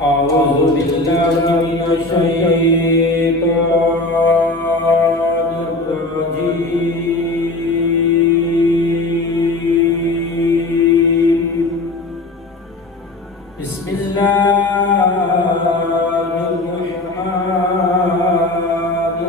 أعوذ بالله من الشيطان الرجيم. بسم الله الرحمن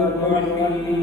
الرحيم.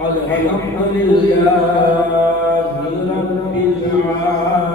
الحمد لله رب العالمين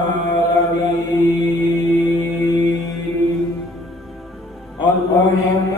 الرحمن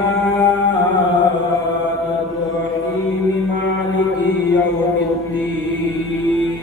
الرحيم مالك يوم الدين.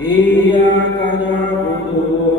إياك نعبد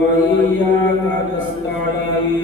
وإياك نستعين.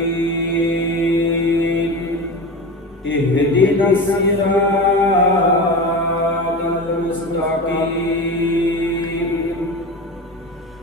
اهدنا الصراط المستقيم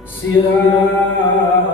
صراط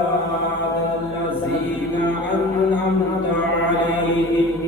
الذين أنعمت عليهم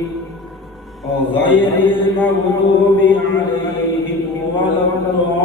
غير المغضوب عليهم ولا الضالين.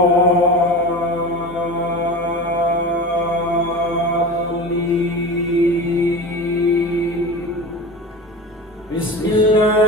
بسم الله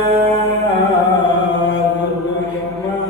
الرحمن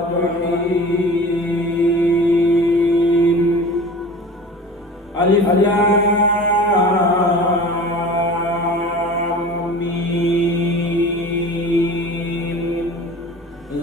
الرحيم. ألف لام ميم.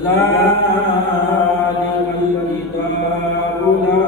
ذلك الكتاب لا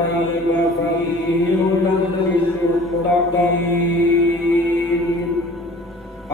ريب فيه هدى للمتقين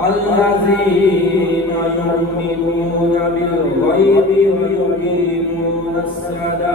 الذين يؤمنون بالغيب ويقيمون الصلاة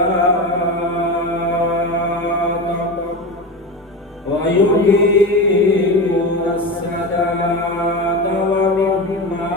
ومما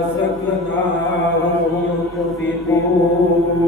رزقناهم ينفقون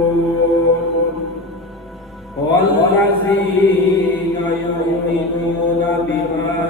والذين يؤمنون بما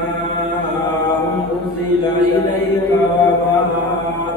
أنزل إليك وما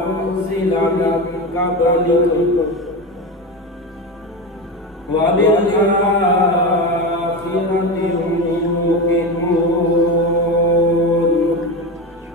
أنزل من قبلك وبالآخرة هم يوقنون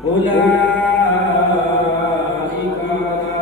أولئك على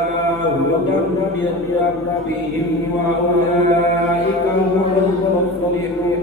هدى من ربهم وأولئك هم المفلحون.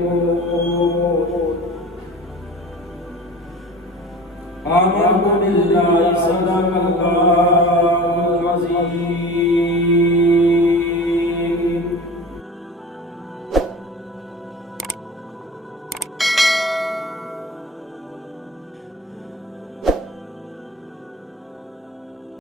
آمنت بالله صدق الله العظيم.